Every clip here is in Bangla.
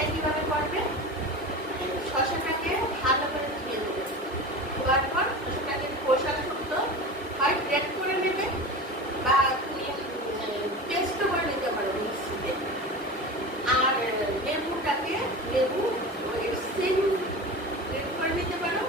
এটা কিভাবে করবে? শসাটাকে ভালো করে ধুয়ে নেবে। ধোয়ার পর শসাটাকে খোসাটা শুদ্ধ হয় গ্রেট করে নেবে বা তুমি পেস্টও করে নিতে পারো মিক্সিতে। আর লেবু সেম গ্রেট করে নিতে পারো।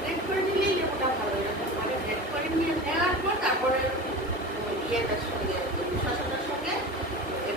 গ্রেট করে নিলেই লেবুটা ভালো এরকম ভাবে গ্রেট করে নিয়ে নেওয়ার পর তারপরে ইয়েটার সঙ্গে শসাটার সঙ্গে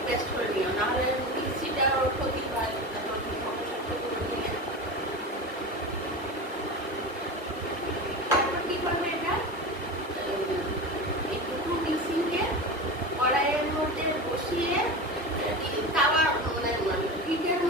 পেস্ট করে নিও, নাহলে মিক্সিটার ক্ষতি হয়। তারপর কি করবে এটা, এই দুটো মিক্সিংকে কড়াইয়ের মধ্যে বসিয়ে তাওয়া মানে হিটের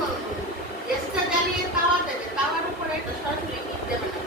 গ্যাসটা জ্বালিয়ে তাওয়া দেবে। তাওয়ার উপরে এটা সরাসরি হিট দেবে না।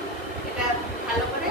এটা ভালো করে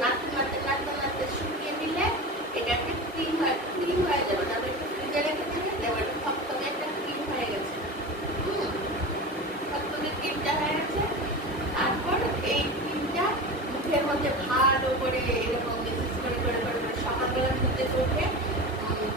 নাড়তে নাড়তে নাড়তে নাড়তে শুকিয়ে নিলে এটা একটা ক্রিম হয়ে যাবে। তারপরে একটু ফ্রিজে রেখে দেবে, দেখবে একটা থকথকে একটা ক্রিম হয়ে গেছে। থকথকে ক্রিমটা হয়ে গেছে। তারপর এই ক্রিমটা মুখের মধ্যে ভালো করে এরকম মিক্স করে করে করে করে সকালবেলার মধ্যে চোখে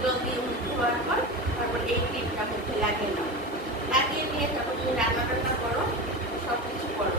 জল দিয়ে মুখ ধোয়ার পর তারপর এই ক্রিমটা মুখে লাগিয়ে নাও। লাগিয়ে নিয়ে তারপর তুমি রান্না টান্না করো, সব কিছু করো।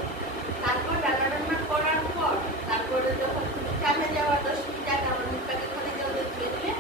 তারপর রান্না করার পর তারপরে যখন তুমি চাপে যাওয়া 10 মিনিট আগে আমার মুখটাকে করে জল দিয়ে ধুয়ে দিলে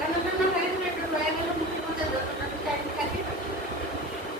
রান্না টান্না হয়ে গেলে একটু হয়ে গেল। মুখের মধ্যে যতটা টাইম থাকে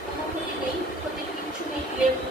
কোনো ক্ষতি নেই, ক্ষতি কিচ্ছু নেই। লেবু